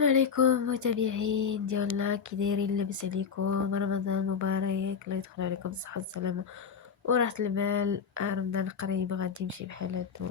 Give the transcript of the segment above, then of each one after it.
السلام عليكم متابعين ديالنا، كي دايرين؟ لاباس عليكم؟ رمضان مبارك، الله يدخل عليكم بالصحة والسلامة وراحة البال. رمضان قريب غادي يمشي بحال هادو،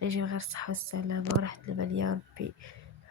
لا يجي غير الصحة والسلامة وراحة البال يا ربي.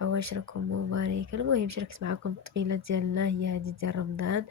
عواشركم مبارك. المهم شاركت معكم الطبيلة ديالنا هي هادي ديال رمضان.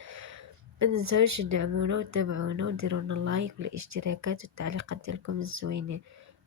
متنساوش تدعمونا وتتابعونا وديروا لنا لايك والاشتراكات والتعليقات ديالكم الزوينين.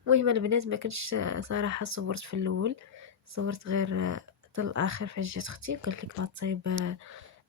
المهم البنات ما كنتش صراحة صورت في الاول، صورت غير حتى الاخر فاش جات اختي قالت لك غتصايب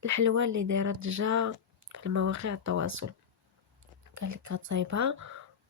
الحلوى اللي دايره ضجه في المواقع التواصل، قالت لك غتصايبها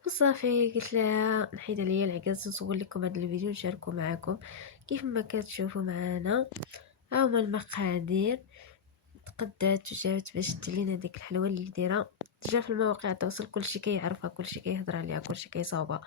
وصافي. قلت لها نحيد عليا العكاز نصور لكم هذا الفيديو نشاركو معكم كيف ما كتشوفوا معنا. ها هما المقادير. تقدات وجابت باش تلينا ديك الحلوى اللي دايره ضجه في المواقع التواصل، كلشي كيعرفها، كلشي كيهضر عليها، كلشي كيصاوبها.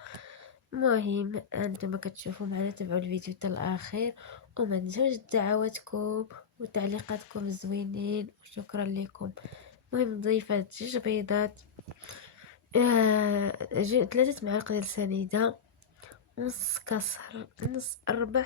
المهم انتم كتشوفوا معنا، تابعوا الفيديو حتى الاخير وما تنساوش دعواتكم وتعليقاتكم الزوينين وشكرا لكم. المهم ضيفات جوج بيضات، 3 معالق ديال سنيده، نص كاسر، نص ربع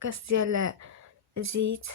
كاس ديال زيت.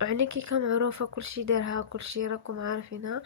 يعني كيكه معروفه كلشي دارها، كلشي راكم عارفينها،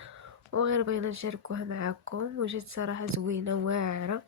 وغير بغينا نشاركوها معاكم وجات صراحه زوينه واعره.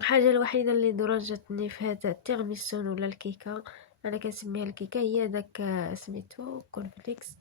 الحاجه الوحيده اللي درجتني في هذا التيرميسون ولا الكيكه، انا كنسميها الكيكه، هي داك سميتو كورنفليكس.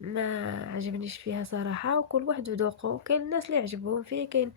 ما عجبنيش فيها صراحه، وكل واحد وذوقه، كاين الناس اللي عجبهم فيه، كاين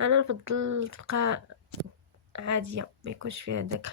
انا نفضل تبقى عاديه ما يكونش فيها داك.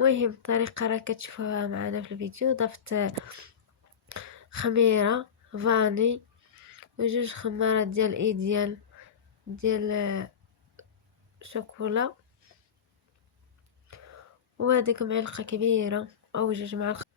المهم الطريقه راه كتشوفوها معنا في الفيديو. ضفت خميره فاني وجوج خمارات ديال ديال شوكولا، وهذيك معلقه كبيره او جوج معالق.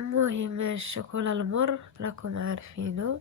المهم الشوكولا المر راكم عارفينه.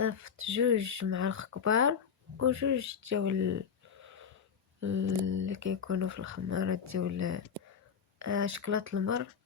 ضفت جوج معالق كبار وجوج ديال اللي كيكونوا في الخمارات ديال شكلاط المر.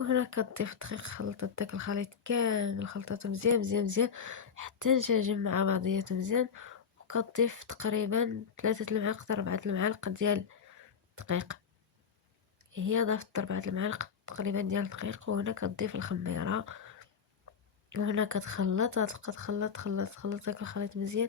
وهنا كتضيف دقيق، خلطت داك الخليط كامل، خلطته مزيان مزيان مزيان حتى نسجم مع بعضياته مزيان. وكتضيف تقريبا 3 المعالق 4 المعالق ديال الدقيق. هي ضافت 4 المعالق تقريبا ديال الدقيق. وهنا كتضيف الخميره، وهنا كتخلط، غتبقى تخلط داك الخليط مزيان،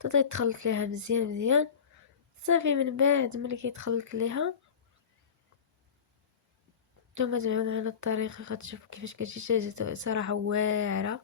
تبدا تخلط ليها مزيان مزيان. صافي من بعد ملي كيتخلط ليها، نتوما تبعوا معنا الطريقه غتشوفوا كيفاش كتجي صراحه واعره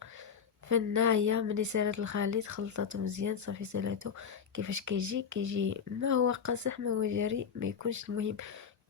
فنه. هي ملي سالات الخليط خلطاتو مزيان، صافي سالاتو كيفاش كيجي ما هو قاصح ما هو جاري، ما يكونش، المهم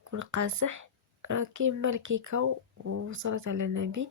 يكون قاصح. راه كيما الكيكه وصلت على النبي.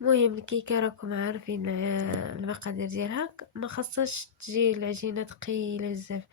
المهم الكيكه راكم عارفين المقادير ديالها، ما خاصهاش تجي العجينه ثقيله بزاف،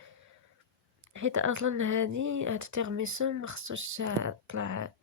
حيت اصلا هذا التيرميسو ما خصوش طلع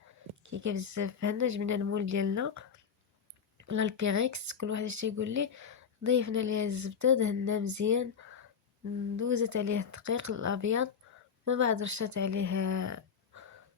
كيكه بزاف. هنا جبنا المول ديالنا ولا البيريكس، كل واحد اش يقول لي. ضيفنا ليها الزبده، دهنا مزيان، دوزت عليه الدقيق الابيض، من بعد رشات عليه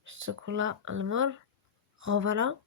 الشوكولا المر غبره،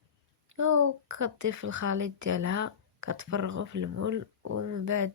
وكتضيف الخليط ديالها، كتفرغو في المول. ومن بعد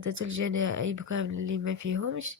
داتو الجنايب كامل اللي ما فيهمش.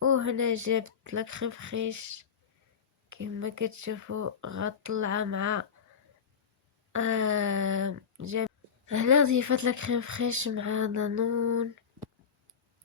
وهنا جابت لك خفخيش كما كتشوفوا غطلعه مع هنا ضيفت لك كريم فريش مع دانون.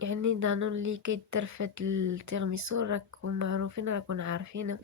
يعني دانون اللي كيدار في هاد التيرميسو راكم معروفين، راكم عارفين.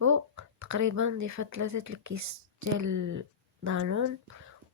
و تقريبا ضيفت 3 الكيس ديال دانون.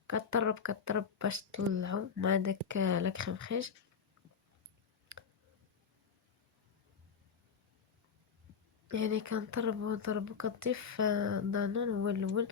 كطرب باش تطلعو مع داك لا كريم فريش. يعني كنطرب كتضيف دانون هو الاول،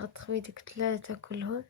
غتخوي ديك 3 كلهم،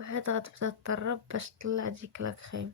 وعاد غتبدا تطرب باش تطلع ديك لا كريم.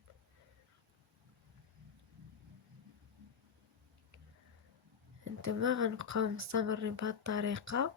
انتما غنبقاو مستمرين بهاد الطريقه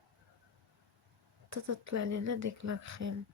حتى تطلع لنا ديك لا كريم.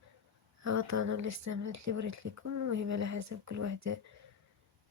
ها طانا اللي استعملت اللي وريت لكم. المهم على حسب كل واحد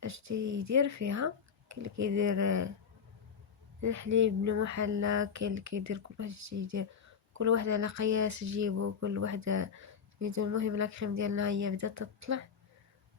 اش تيدير فيها. كاين اللي كيدير الحليب المحلى، كاين اللي كيدير كل واحد تيدير، كل واحد على قياس جيبو، كل واحد سميتو. المهم لا كريم ديالنا هي بدات تطلع،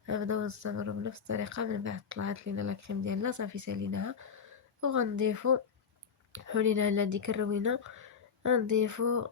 غنبداو نستمروا بنفس الطريقه. من بعد طلعت لينا لا كريم ديالنا، صافي ساليناها، وغنضيفو حولين على ديك الروينة، غنضيفو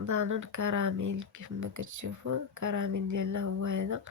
ضانون كراميل كيف ما كتشوفوا. كراميل ديالنا هو هذا،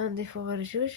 غنضيفو غير جوج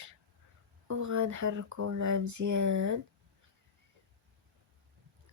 وغنحركو مع مزيان،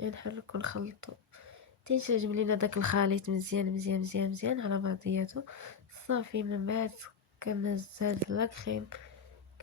غنحركو نخلطو تينسجم لينا داك الخليط مزيان مزيان مزيان مزيان على بعضياتو. صافي من بعد كنهز هاد لاكريم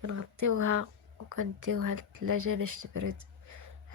كنغطيوها وكنديوها للثلاجة باش تبرد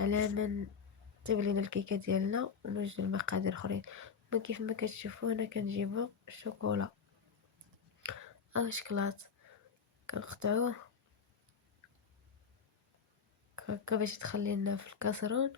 على من طيب لينا الكيكه ديالنا. ونوجدو المقادير اخرين. كيف ما كتشوفوا هنا كنجيبو الشوكولا او شكلاط، كنقطعوه هكا باش يدخل لنا في الكاسرون.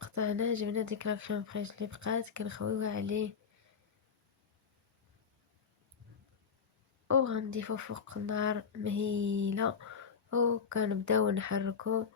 قطعناه، جبنا ديك لا كريم فريش اللي بقات كنخويوها عليه وغنضيفو فوق النار مهيله، وكنبداو نحركو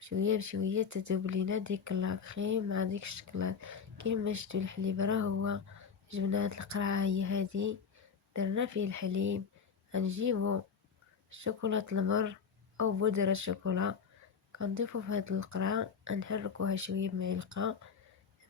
شويه بشويه تذوب لينا ديك لا كريم مع ديك الشكلاط. كيما شفتو الحليب راه هو، جبنا هاد القرعه هي هادي درنا فيه الحليب. غنجيبو الشوكولات المر او بودرة الشوكولا كنضيفو في هاد القرعه، نحركوها شويه بمعلقه.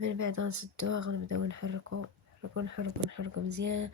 من بعد غنسدوها، غنبداو نحركو نحركو نحركو نحركو مزيان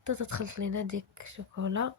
حتى تدخلت لينا ديك الشوكولا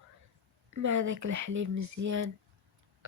مع داك الحليب مزيان.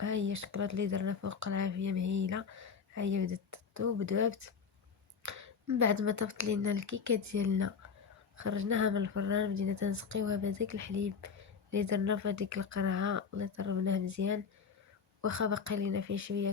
ها هي الشوكولات اللي درنا فوق العافيه مهيله، ها هي بدات تذوب ذابت. من بعد ما طفت لينا الكيكه ديالنا خرجناها من الفران، بدينا تنسقيوها بهداك الحليب اللي درنا في هذيك القرعه اللي طربناه مزيان. واخا باقي لينا فيه شويه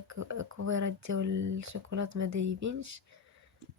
كويرات ديال الشوكولات ما دايبينش.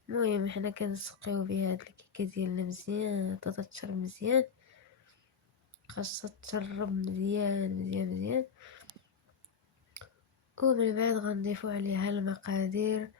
المهم حنا كنسقيو بها هاد الكيكه ديالنا مزيان حتى تشرب مزيان، خاصها تشرب مزيان مزيان مزيان. ومن بعد غنضيفو عليها المقادير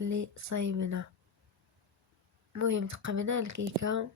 اللي صايبنا. المهم تقمنا الكيكه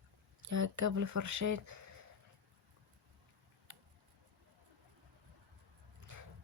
هكا بالفرشيط.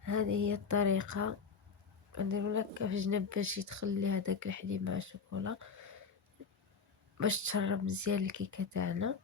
هذه هي الطريقه، كنديرو لك في جنب باش يدخل لي هذاك الحليب مع الشوكولا باش تشرب مزيان الكيكه تاعنا.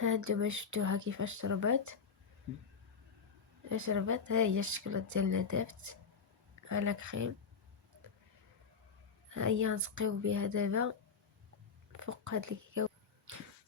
هانتوما شفتوها كيفاش شربات. ها هي الشكلاط ديالنا دافت على كريم. ها هي نسقيو بها دابا فوق هاد الكيكه.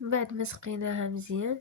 بعد ما سقيناها مزيان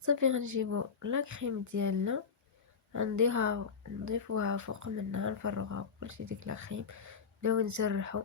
صافي غنجيبو لا كريم ديالنا نضيفوها فوق منها، نفرغوها كلشي ديك لا كريم، نبداو نسرحو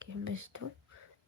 كيف ما شفتو.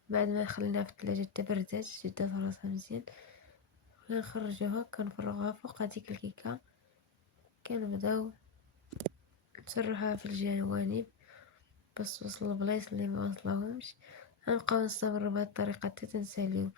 بعد ما خليناها في الثلاجه حتى بردات شدات راسها مزيان، كنخرجوها كنفرغوها فوق هذيك الكيكه. كنبداو نسرحوها في الجوانب باش توصل البلايص اللي ما وصلهمش. غنبقاو نستمروا بهذه الطريقه حتى تنساليو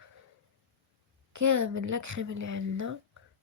كامل لا كريم اللي عندنا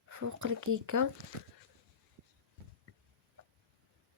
فوق الكيكه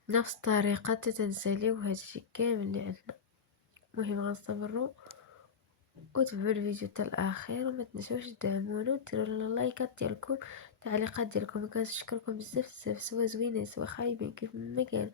نفس الطريقه حتى تنساليو هادشي كامل اللي عندنا. المهم غنستمروا وتبعوا الفيديو حتى الاخير، وما تنسوش تدعمونا وديروا لنا اللايكات ديالكم، التعليقات ديالكم. كنشكركم بزاف بزاف، سوا زوينين سوا خايبين كيف ما كانوا.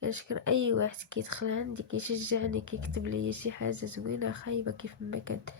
كنشكر اي واحد كيدخل عندي كيشجعني كيكتب لي شي حاجه زوينه خايبه كيف ما كانت.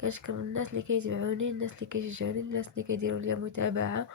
كنشكر الناس اللي كيتبعوني، الناس اللي كيشجعوني، الناس اللي كيديروا لي متابعه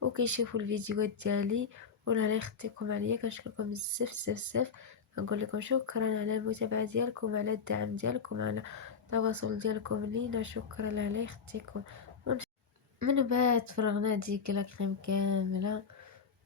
وكيشوفوا الفيديوهات ديالي. والله لا يخطيكم عليا، كنشكركم بزاف بزاف بزاف. كنقول لكم شكرا على المتابعه ديالكم، على الدعم ديالكم، على التواصل ديالكم لينا. شكرا لا يخطيكم. من بعد فرغنا ديك لا كريم كامله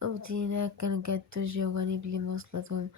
وبدينا كنقادو الجوانب اللي موصلتهم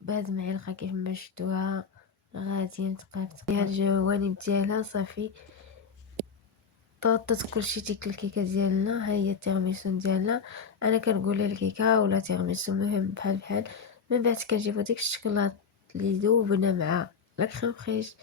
بهاد المعلقه كيف ما شفتوها. غادي نتقادو بها الجوانب ديالها. صافي طاطت كلشي ديك الكيكه ديالنا. ها هي التيراميسو ديالنا، انا كنقولها الكيكه ولا تيراميسو مهم بحال بحال. من بعد كنجيبو ديك الشكلاط اللي ذوبنا مع لا كريم فريش،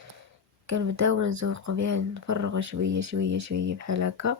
كنبداو نزوقو بها، نفرغو شويه شويه شويه بحال هكا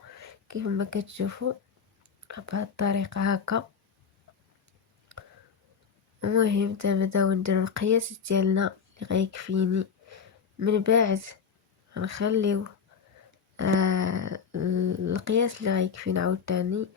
كيف ما كتشوفوا بهاد الطريقه هكا. المهم تنبداو نديرو القياس ديالنا اللي غيكفيني. من بعد غنخليو القياس اللي غيكفينا عاوتاني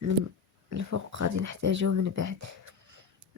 من الفوق غادي نحتاجو من بعد.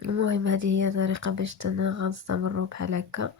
المهم هذه هي طريقه باش غنستمروا بحال هكا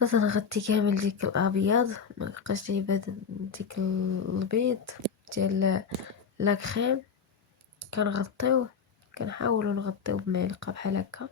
تنغطي كامل ديك الابيض ما بقاش يبان ديك البيض ديال لا كريم. كنحاولو نغطيو بمعلقة بحال هكا،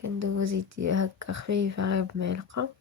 كندوز يدي هكا خفيفة غير بمعلقة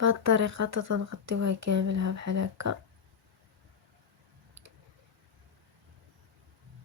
بهاد الطريقة تنغطيوها كاملها بحال هكا.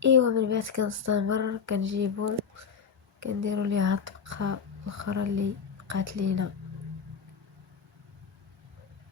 ايوا من بعد كنستمر كنجيبو كنديرو ليها الطبقة الاخرى اللي بقات لينا.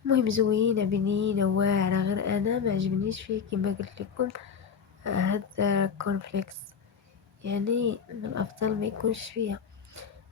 المهم زوينة بنينة واعرة، غير انا ما عجبنيش فيه كما قلت لكم هاد كورنفليكس، يعني من الافضل ما يكونش فيها.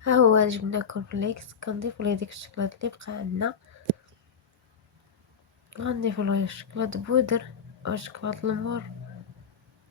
ها هو جبنا كورنفليكس كنضيفو ليه ديك الشكلاط اللي بقى عندنا، غنضيفو ليه الشكلاط بودر او شكلاط المور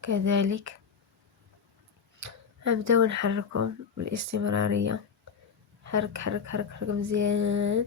كذلك. غنبداو نحركو بالاستمرارية، حرك حرك حرك حرك مزيان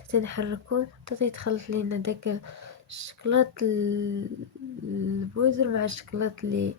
حتى نحركو حتى يتخلط لينا داك الشكلاط البودر مع الشكلاط اللي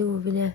ذوبناه.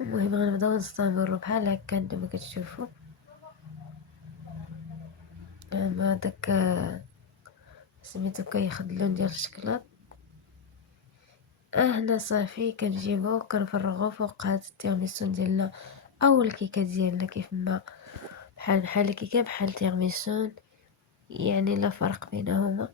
المهم غنبداو نستمروا بحال هكا كما كتشوفوا مع داك سميتو كياخد اللون ديال الشكلاط. هنا صافي كنجيبو كنفرغو فوق هاد التيرميسو ديالنا او الكيكه ديالنا كيف ما بحال الكيكه بحال التيرميسو، يعني لا فرق بينهما.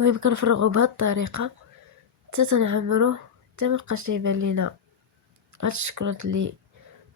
المهم كنفرغو بهاد الطريقه حتى تنعمروه حتى مبقاش يبان لينا هاد الشكلاط اللي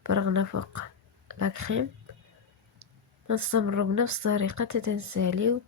فرغنا فوق لا كريم. نستمروا بنفس الطريقه حتى تنساليو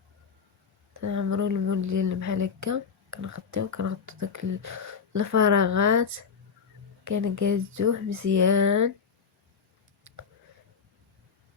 تنعمرو المول ديالنا بحال هكا، كنغطيو داك الفراغات كنقادوه مزيان.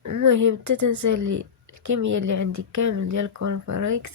المهم حتى تنسالي الكميه اللي عندي كامل ديال الكورنفليكس.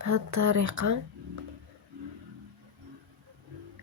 بهاد الطريقه.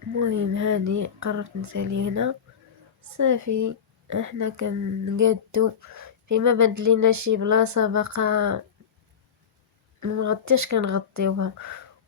المهم هاني قررت نسالي هنا صافي. احنا كنقادو فيما بان لينا شي بلاصه باقا مغطيش كنغطيوها،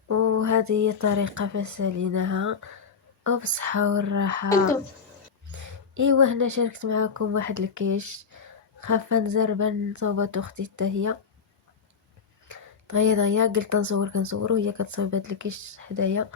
وهذه هي الطريقه فاش ساليناها وبصحة والراحه. ايوا هنا شاركت معكم واحد الكيش خافه نزربن صوبات اختي حتى هي دغيا قلت نصور كنصورو هي كتصاوب هاد الكيش حدايا،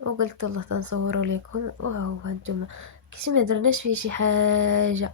وقلت الله تنصورو لكم. وها هو هانتوما كيش ما درناش فيه شي حاجه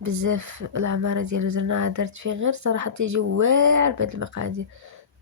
بزاف. العماره ديالو درت فيه غير صراحه تيجي واعر بهاد المقادير،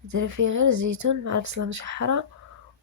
درت فيه غير الزيتون مع البصله مشحره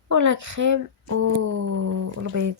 ولا كريم والبيض.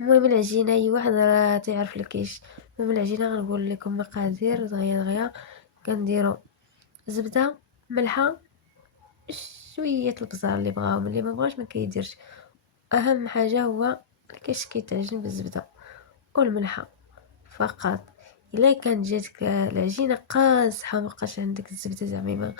المهم العجينه اي واحد راه تعرف الكيش. المهم العجينه غنقول لكم مقادير دغيا كنديروا زبده ملحه شويه البزار اللي بغاهم، اللي ما بغاش ما كيديرش. اهم حاجه هو الكيش كيتعجن بالزبده والملحه فقط. الا كانت جاتك العجينه قاصحه مابقاش عندك الزبده زعما ما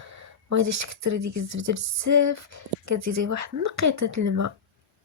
بغيتيش تكثري ديك الزبده بزاف، كتزيدي واحد نقيطه الماء،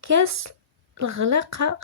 كاس الغلاقه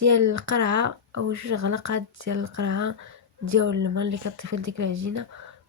ديال القرعه او 2 غلاقات ديال القرعه ديال الماء اللي كتضيفي لديك العجينه.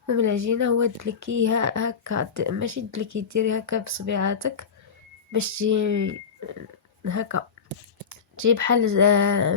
المهم العجينه هو دلكيها هكا ماشي دلكي ديري هكا بصبيعاتك باش تجي هكا تجي بحال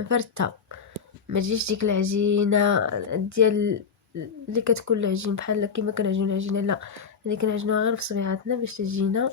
مفرته، ما تجيش ديك العجينه ديال اللي كتكون العجين بحال كيما كنعجنو العجينه، لا هذه كنعجنوها غير بصبيعاتنا باش تجينا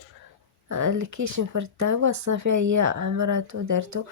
الكيش مفرته. وصافي هي عمراتو دارتو.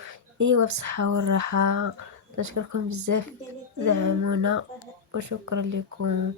ايوا بصحه والراحه. نشكركم بزاف دعمونا وشكرا لكم.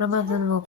رمضان مبارك.